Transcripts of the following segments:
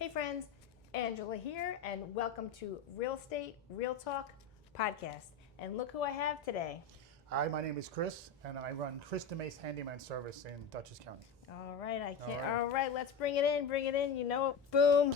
Hey friends, Angela here, and welcome to Real Estate Real Talk podcast. And look who I have today. Hi, my name is Chris, and I run DiMase Handyman service in Dutchess County. All right, All right, let's bring it in. You know, boom.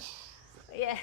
Yeah,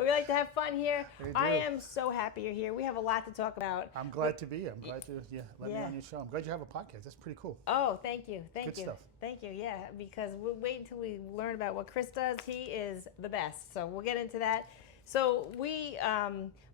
we like to have fun here. I am so happy you're here. We have a lot to talk about. I'm glad to be here. I'm glad to let me on your show. I'm glad you have a podcast. That's pretty cool. Oh, thank you. Good stuff. Thank you. Yeah, because we'll wait until we learn about what Chris does. He is the best. So we'll get into that. So we,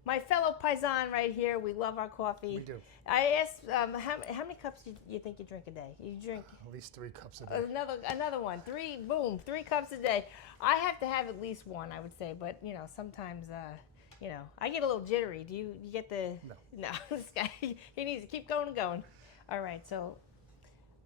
my fellow paisan right here, we love our coffee. We do. I asked, how many cups do you think you drink a day? You drink at least 3 cups a day. Another one. 3 cups a day. I have to have at least one, I would say. But sometimes, I get a little jittery. Do you get the? No. This guy, he needs to keep going and going. All right. So,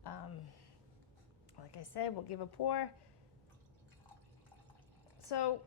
like I said, we'll give a pour. So,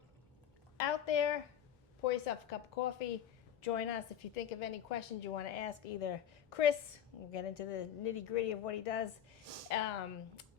out there, pour yourself a cup of coffee. Join us if you think of any questions you want to ask either Chris, we'll get into the nitty gritty of what he does,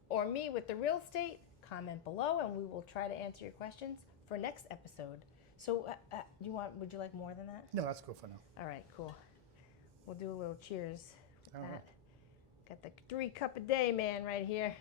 or me with the real estate. Comment below and we will try to answer your questions for next episode. So would you like more than that? No, that's good for now. All right, cool. We'll do a little cheers with All that. right. Got the 3 cup a day man right here.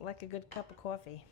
Like a good cup of coffee.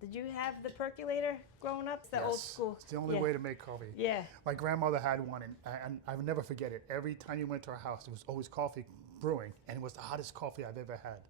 Did you have the percolator growing up? It's the old school. It's the only way to make coffee. Yeah. My grandmother had one, and I would never forget it. Every time you went to her house, there was always coffee brewing, and it was the hottest coffee I've ever had.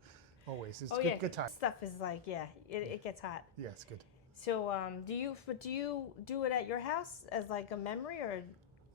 Always. It's good time. Stuff is like, it gets hot. Yeah, it's good. So, do you do it at your house as like a memory or?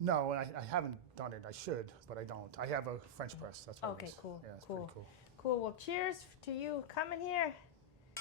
No, I haven't done it. I should, but I don't. I have a French press. That's what it is. Cool. Yeah, it's cool. pretty cool. Cool. Well, cheers to you coming here.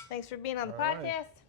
Thanks for being on the All right. podcast.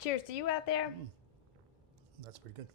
Cheers to you out there. That's pretty good.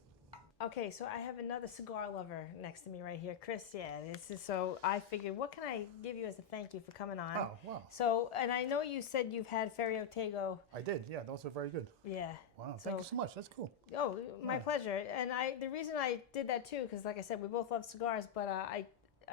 Okay, so I have another cigar lover next to me right here, Chris. Yeah, this is so. I figured, what can I give you as a thank you for coming on? Oh, wow. So, and I know you said you've had Ferio Tego. I did. Yeah, those were very good. Yeah. Wow. Thank you so much. That's cool. Oh, my pleasure. And the reason I did that too, because like I said, we both love cigars. But I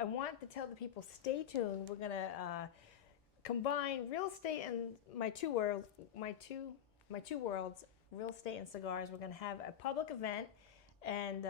want to tell the people, stay tuned. We're gonna combine real estate and my two worlds, real estate and cigars. We're going to have a public event and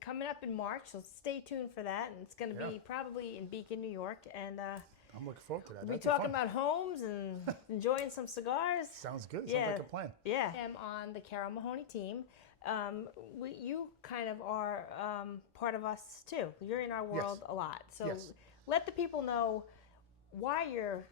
coming up in March, so stay tuned for that. And it's going to be probably in Beacon, New York. And I'm looking forward to that. We'll be talking about homes and enjoying some cigars. Sounds good. Yeah. Sounds like a plan. Yeah. I'm on the Carol Mahoney team. You kind of are part of us too. You're in our world a lot. So let the people know why you're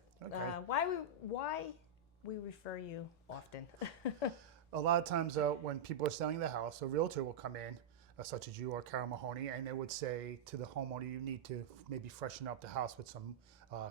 why we refer you often. A lot of times when people are selling the house, a realtor will come in, such as you or Carol Mahoney, and they would say to the homeowner, you need to maybe freshen up the house with some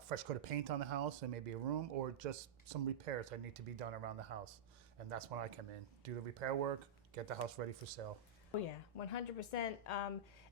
fresh coat of paint on the house and maybe a room, or just some repairs that need to be done around the house. And that's when I come in, do the repair work, get the house ready for sale. Oh yeah, 100%.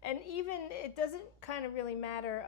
And even it doesn't kind of really matter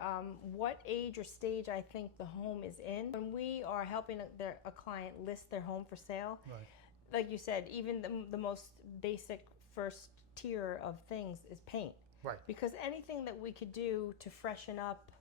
what age or stage I think the home is in. When we are helping a client list their home for sale, Right. Like you said, even the most basic first tier of things is paint. Right. Because anything that we could do to freshen up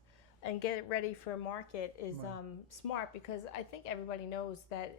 and get it ready for a market is smart, because I think everybody knows that,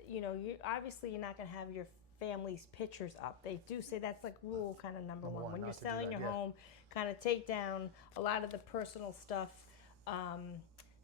obviously you're not going to have your family's pictures up. They do say that's like rule kind of number one. When you're selling your home, kind of take down a lot of the personal stuff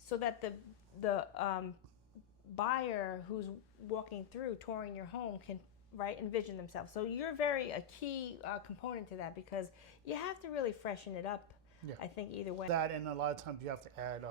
so that the buyer who's walking through, touring your home can envision themselves. So you're a key component to that, because you have to really freshen it up. Yeah. I think either way. That, and a lot of times you have to add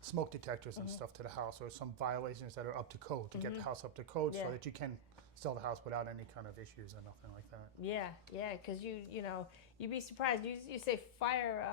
smoke detectors and stuff to the house, or some violations that are up to code to get the house up to code so that you can sell the house without any kind of issues or nothing like that. Yeah, because you'd be surprised. You say fire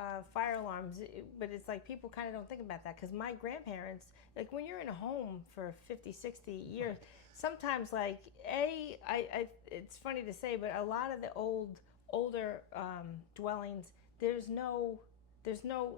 alarms, but it's like people kind of don't think about that, because my grandparents, like when you're in a home for 50, 60 years, sometimes it's funny to say, but a lot of the older dwellings, there's no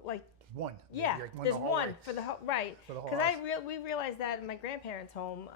like one. Yeah, like there's one for the right. For the whole Because we realized that in my grandparents' home,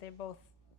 they're both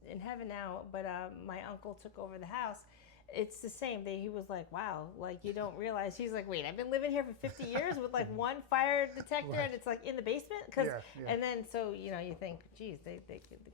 in heaven now, but my uncle took over the house, it's the same. He was like, wow, like you don't realize. He's like, wait, I've been living here for 50 years with like one fire detector Right. and it's like in the basement? Cause, Yeah. And then, so, you know, you think, geez, they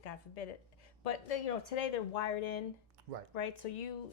God forbid it. But, you know, today they're wired in, Right. right? So you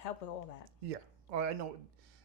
help with all that. Yeah. Well, I know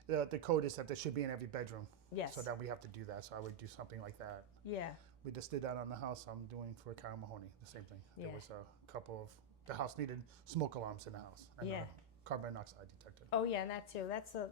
the code is that there should be in every bedroom. Yes. So then we have to do that. So I would do something like that. Yeah. We just did that on the house I'm doing for Carol Mahoney. The same thing. Yeah. There was a couple of, the house needed smoke alarms in the house. And Yeah. a carbon monoxide detector. Oh yeah, and that too. That's a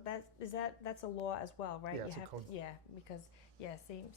law as well, right? Yeah, You it's a have code. because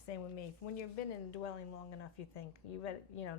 same with me. When you've been in a dwelling long enough, you think you better, you know,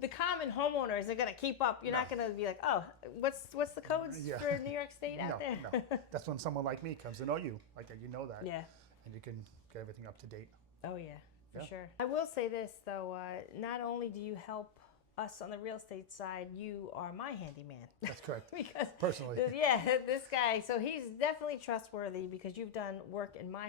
the common homeowners are gonna keep up. You're not gonna be like, oh, what's the codes for New York State out there? No. That's when someone like me comes to know you, like you know that, Yeah. and you can get everything up to date. Oh yeah, for Yeah. sure. I will say this though, not only do you help us on the real estate side, you are my handyman. That's correct. Because Personally. yeah, this guy, so he's definitely trustworthy because you've done work in my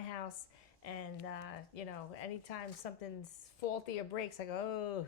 house, and you know, anytime something's faulty or breaks, I go, oh,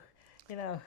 you know.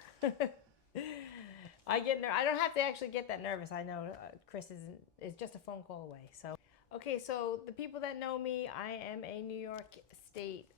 I don't have to actually get that nervous. I know Chris is just a phone call away. So okay, so the people that know me, I am a New York State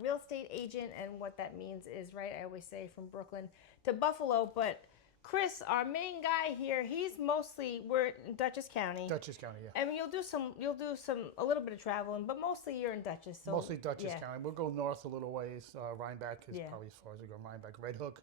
real estate agent, and what that means is, right, I always say from Brooklyn to Buffalo, but Chris, our main guy here, we're in Dutchess County. Dutchess County, yeah. I mean, you'll do a little bit of traveling, but mostly you're in Dutchess. So Mostly Dutchess yeah. County. We'll go north a little ways. Rhinebeck is Yeah. probably as far as we go. Rhinebeck, Red Hook,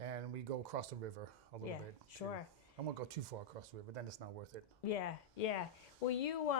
and we go across the river a little bit. Sure. I won't go too far across the river, then it's not worth it. Yeah. Well, you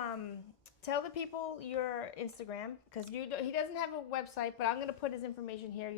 tell the people your Instagram, because he doesn't have a website, but I'm going to put his information here.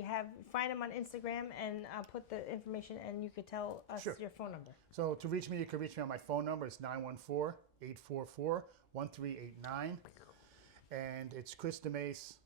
Find him on Instagram, and I'll put the information, and you could tell us your phone number. So to reach me, you can reach me on my phone number. It's 914-844-1389, and it's Chris DiMase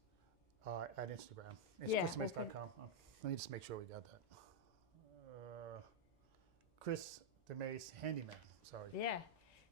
at Instagram. It's chrisdimase.com. Let me just make sure we got that. Chris DiMase Handyman. Sorry. Yeah.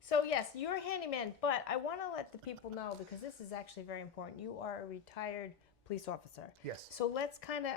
So yes, you're a handyman, but I want to let the people know, because this is actually very important. You are a retired police officer. Yes. So let's kind of,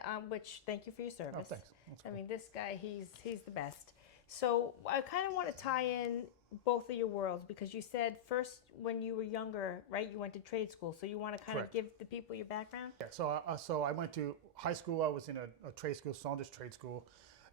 thank you for your service. Oh, thanks. That's cool. I mean, this guy, he's the best. So I kind of want to tie in both of your worlds, because you said first when you were younger, right, you went to trade school. So you want to kind of give the people your background? Yeah. So I went to high school. I was in a trade school, Saunders Trade School.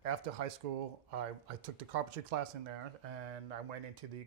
After high school, I took the carpentry class in there, and I went into the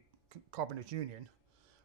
Carpenters Union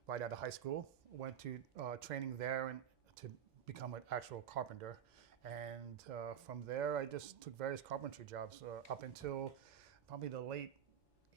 right out of high school. Went to training there and to become an actual carpenter. And from there, I just took various carpentry jobs up until probably the late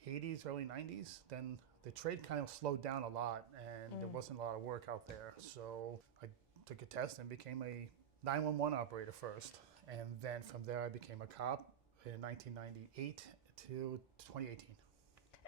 80s, early 90s. Then the trade kind of slowed down a lot, and there wasn't a lot of work out there. So I took a test and became a 911 operator first. And then from there, I became a cop in 1998 to 2018.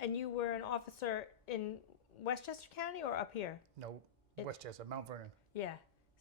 And you were an officer in Westchester County or up here? No, Westchester, Mount Vernon. Yeah.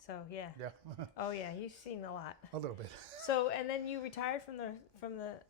So yeah. Yeah. Oh yeah, you've seen a lot. A little bit. So, and then you retired from the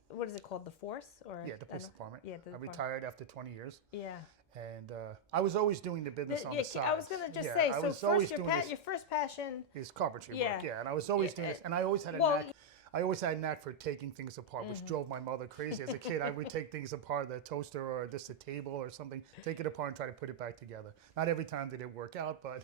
what is it called, the force, or Yeah, the police department. Yeah, I retired after 20 years. Yeah. And I was always doing the business on the side. I was gonna just say. So first, your first passion is carpentry work. Yeah, and I was always doing this, and I always had a knack. I always had a knack for taking things apart, which drove my mother crazy. As a kid, I would take things apart, the toaster or just a table or something, take it apart and try to put it back together. Not every time did it work out, but,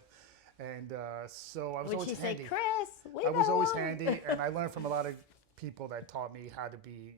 so I was always handy. Would she say, Chris, I was always handy, and I learned from a lot of people that taught me how to be,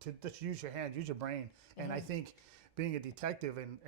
to just use your hands, use your brain. And I think being a detective and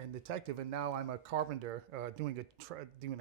now I'm a carpenter doing a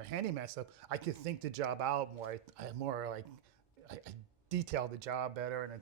handyman stuff, I could think the job out more. I detail the job better, and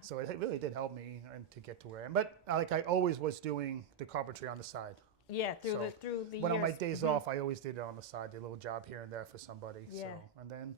so it really did help me and to get to where I am. But I always was doing the carpentry on the side. Yeah, through the when years. on my days off, I always did it on the side, did a little job here and there for somebody. Yeah. So, and then,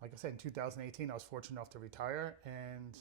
like I said, in 2018, I was fortunate enough to retire, and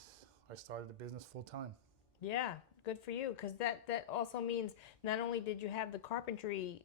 I started the business full time. Yeah, good for you, because that also means not only did you have the carpentry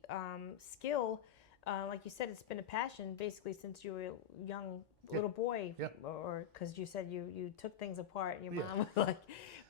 skill, like you said, it's been a passion basically since you were a young little boy, or because you said you took things apart and your mom was like,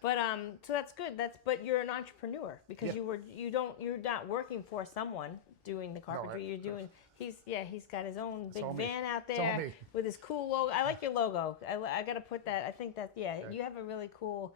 but so that's good. But you're an entrepreneur because you're not working for someone, doing the carpentry. You're doing. He's got his own big all me. van out It's all there me. with his cool logo. I like your logo. I got to put that. I think that you have a really cool.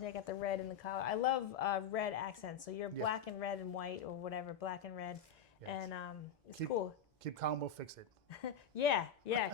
They got the red in the collar. I love red accents. So you're black and red and white or whatever, black and red, and it's cool. Keep calm, we'll fix it. Yeah.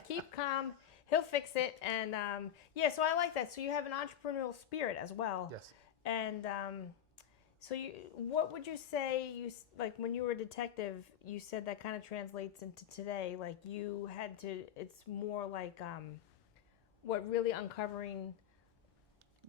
Keep calm. He'll fix it, and so I like that. So you have an entrepreneurial spirit as well. Yes. And so what would you say like when you were a detective? You said that kind of translates into today. Like you had to. It's more like what really uncovering.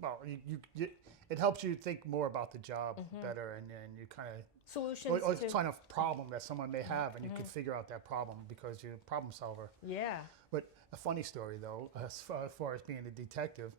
Well, you it helps you think more about the job better, and you kind of solutions or find a problem that someone may have, and you can figure out that problem because you're a problem solver. Yeah. But a funny story though, as far as being a detective,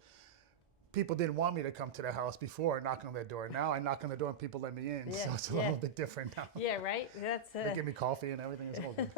people didn't want me to come to their house before knocking on their door. Now I knock on the door and people let me in, so it's a little bit different now. Yeah, right. That's they give me coffee and everything. It's all good.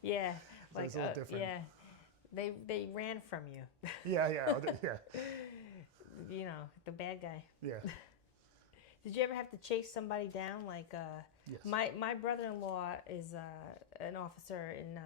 Yeah, So it's a little different. Yeah, they ran from you. Yeah. You know, the bad guy. Yeah. Did you ever have to chase somebody down? Like, yes. My brother-in-law is an officer in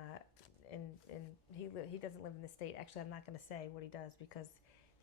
he doesn't live in the state. Actually, I'm not going to say what he does because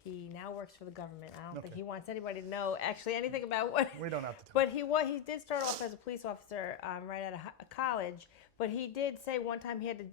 he now works for the government. I don't think he wants anybody to know actually anything about what. We don't have to. But he did start off as a police officer right out of college. But he did say one time he had to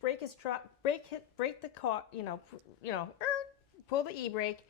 break his truck, break the car, pull the e-brake.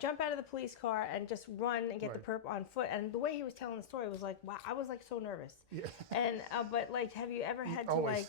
Jump out of the police car and just run and get the perp on foot. And the way he was telling the story was like, wow, I was like so nervous. Yeah. And but like, have you ever had to Always.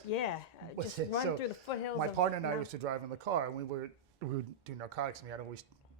just run through the foothills? My partner and I used to drive in the car, and we would do narcotics, and we had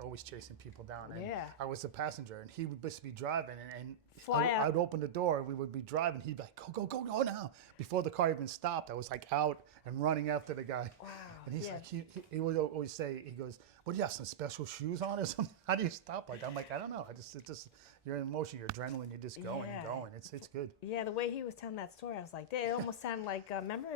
always chasing people down. And I was the passenger, and he would just be driving, and I would open the door, and we would be driving. He'd be like, go now. Before the car even stopped, I was like out and running after the guy. Wow. And he's like, he would always say, he goes, what do you have, some special shoes on or something? How do you stop like that? I'm like, I don't know. It's just you're in motion, you're adrenaline, you're just going and going. It's good. Yeah, the way he was telling that story, I was like, it almost sounded like, remember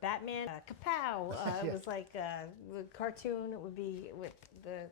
Batman? Kapow! It was like the cartoon. It would be with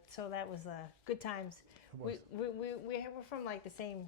so that was good times. We're from like the same.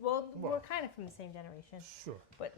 Well, we're kind of from the same generation. Sure. But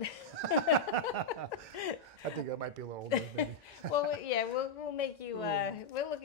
I think I might be a little older. Maybe. Well, we'll make you. We'll look.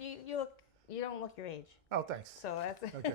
You don't look your age. Oh, thanks. So that's okay.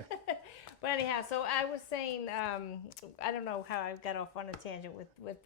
But anyhow, so I was saying, I don't know how I got off on a tangent with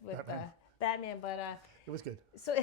Batman, but it was good. So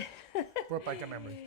brought back a memory.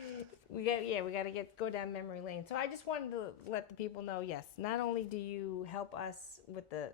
We got to go down memory lane. So I just wanted to let the people know, yes, not only do you help us with the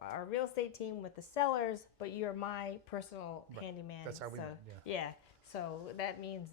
our real estate team with the sellers, but you're my personal handyman. That's how we met. Yeah. So that means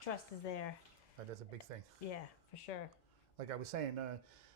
trust is there. That is a big thing. Yeah, for sure. Like I was saying,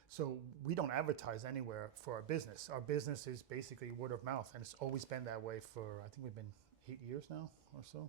so we don't advertise anywhere for our business. Our business is basically word of mouth, and it's always been that way for, I think we've been 8 years now or so,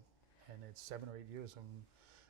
and it's 7 or 8 years. And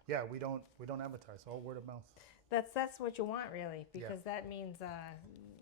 yeah, we don't advertise, all word of mouth. That's what you want, really, because that means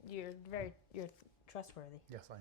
you're trustworthy. Yes, I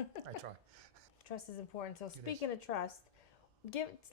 am. I try. Trust is important. So speaking of trust,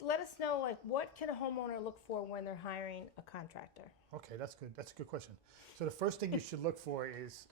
let us know, like, what can a homeowner look for when they're hiring a contractor? Okay, that's good. That's a good question. So the first thing you should look for is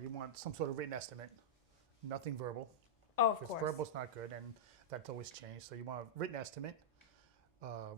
you want some sort of written estimate, nothing verbal. Oh, of course. Verbal's not good, and that's always changed. So you want a written estimate,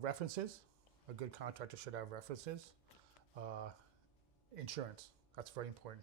references. A good contractor should have references. Insurance, that's very important.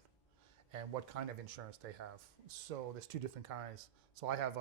And what kind of insurance they have. So there's two different kinds. So I have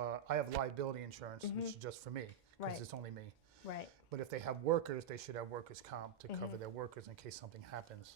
liability insurance, which is just for me, because it's only me. Right. But if they have workers, they should have workers' comp to cover their workers in case something happens.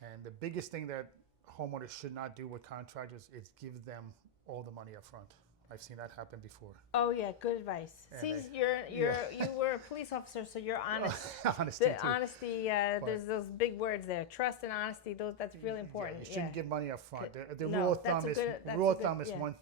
And the biggest thing that homeowners should not do with contractors is give them all the money up front. I've seen that happen before. Oh yeah, good advice. And See, you were a police officer, so you're honest. Honesty. There's those big words there. Trust and honesty. That's really important. You shouldn't give money up front. The No, rule of thumb is yeah. one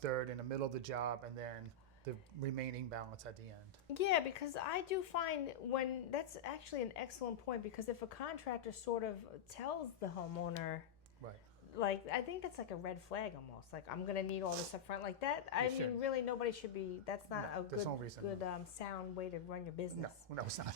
third in the middle of the job, and then the remaining balance at the end. Yeah, because I do find that's actually an excellent point, because if a contractor sort of tells the homeowner, right, like, I think that's like a red flag almost. Like, I'm gonna need all this up front, like that. I mean, really, nobody should be. That's not a good sound way to run your business. No, it's not.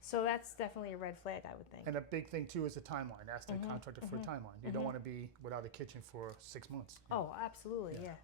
So that's definitely a red flag, I would think. And a big thing too is the timeline. Ask the contractor for a timeline. You don't want to be without a kitchen for 6 months. Oh, absolutely, yeah.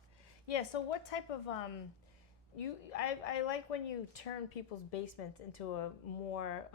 Yeah. So what type of I like when you turn people's basements into a more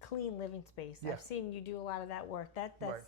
clean living space. Yeah. I've seen you do a lot of that work. That's Right.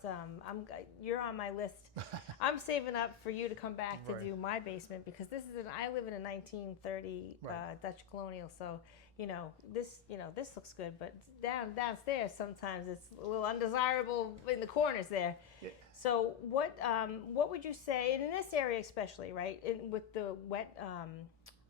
you're on my list. I'm saving up for you to come back to Right. do my basement because I live in a 1930 Right. Dutch colonial. So this looks good, but downstairs sometimes it's a little undesirable in the corners there. Yeah. So what would you say, and in this area especially, right, with the wet,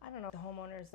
I don't know, the homeowners,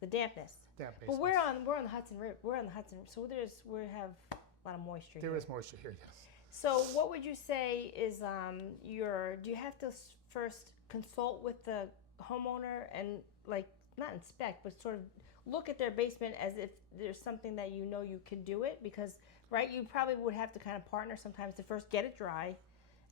the dampness. Damp But basements. we're on the Hudson River. We're on the Hudson, so we have a lot of moisture. There here. is moisture here, yes. So what would you say is do you have to first consult with the homeowner and like not inspect, but sort of look at their basement as if there's something that you can do it, because right, you probably would have to kind of partner sometimes to first get it dry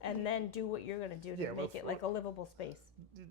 and then do what you're going to do to make it like a livable space.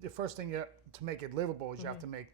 The first thing to make it livable is you have to make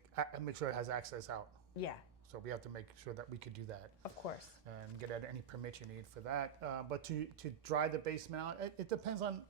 sure it has access out. Yeah, So we have to make sure that we could do that of course. and get any permit you need for that. But to dry the basement out, it depends on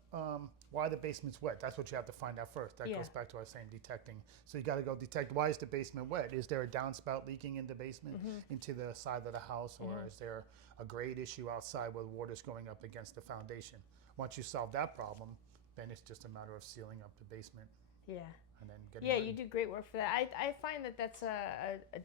why the basement's wet. That's what you have to find out first. That goes back to our saying detecting. So you got to go detect, why is the basement wet? Is there a downspout leaking in the basement into the side of the house, or is there a grade issue outside where the water's going up against the foundation? Once you solve that problem, then it's just a matter of sealing up the basement. Yeah. And then getting Yeah, you do great work for that. I find that's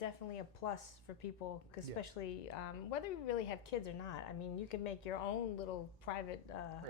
definitely a plus for people, 'cause especially whether you really have kids or not. I mean, you can make your own little private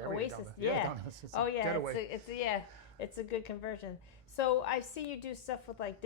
oasis. Oh yeah, it's a good conversion. So I see you do stuff with like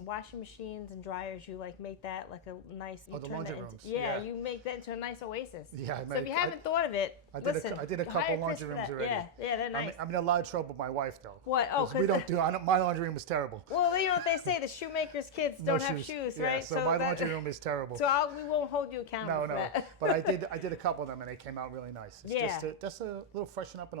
washing machines and dryers. You like make that like a nice. The laundry rooms. You make that into a nice oasis. Yeah. So if you haven't thought of it, I did a couple hire Chris laundry for rooms that. already. Yeah, they're nice. I'm in a lot of trouble with my wife though. What? Oh, 'Cause we don't do. My laundry room is terrible. Well, you know what they say: the shoemaker's kids don't have shoes, Yeah, right? so my laundry room is terrible. So we won't hold you accountable for that. But I did a couple of them and they came out really nice. It's just a little freshen up in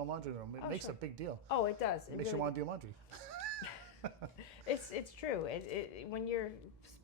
a laundry room. It makes a big deal. Oh, it does. It makes you want to do laundry. It's true. When you're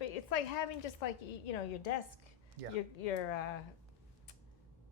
it's like having just like your desk, your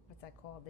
what's that called?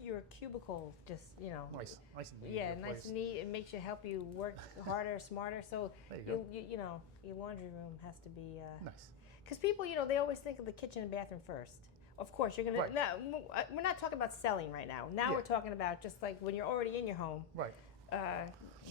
Your cubicle, just Nice and neat. Yeah, nice and neat. It makes you help you work harder, smarter. So there you go. Your laundry room has to be Nice. Because people, they always think of the kitchen and bathroom first. Of course, you're gonna. Right. No, we're not talking about selling right now. Now we're talking about just like when you're already in your home. Right.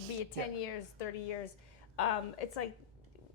Be it 10 years, 30 years. It's like.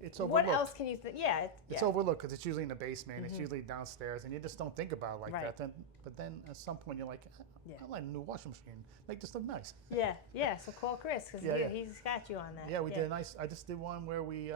It's overlooked. What else can you think? Yeah. It's overlooked because it's usually in the basement. It's usually downstairs, and you just don't think about it like that. But then at some point you're like, I like a new washing machine. Make this look nice. Yeah. So call Chris because he's got you on that. Yeah, we did a nice. I just did one where we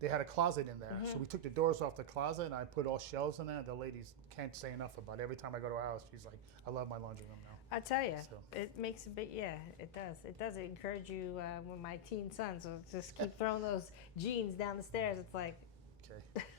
they had a closet in there, so we took the doors off the closet and I put all shelves in there. The ladies can't say enough about it. Every time I go to her house, she's like, I love my laundry room now. I tell you, So. it makes a big, it does. It does encourage you when my teen sons will just keep throwing those jeans down the stairs. It's like,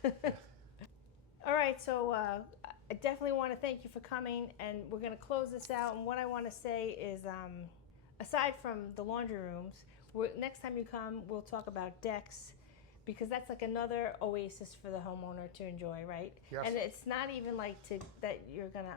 Okay. All right, so I definitely want to thank you for coming, and we're going to close this out. And what I want to say is, aside from the laundry rooms, next time you come, we'll talk about decks, because that's like another oasis for the homeowner to enjoy, right? Yes. And it's not even like that you're going to,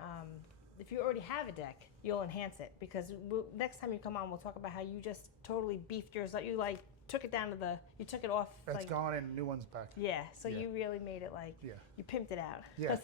if you already have a deck, you'll enhance it, because next time you come on, we'll talk about how you just totally beefed yours up. You like took it down to you took it off. That's like, gone and new one's back. Yeah, so you really made it like, you pimped it out. Yeah.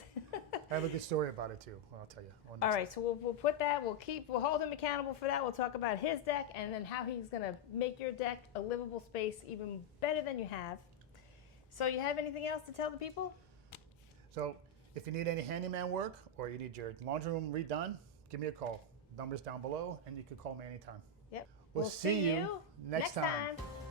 I have a good story about it too. I'll tell you. All right, so we'll put that. We'll hold him accountable for that. We'll talk about his deck and then how he's gonna make your deck a livable space even better than you have. So you have anything else to tell the people? So if you need any handyman work or you need your laundry room redone, give me a call. Numbers down below, and you can call me anytime. Yep. We'll see you next time.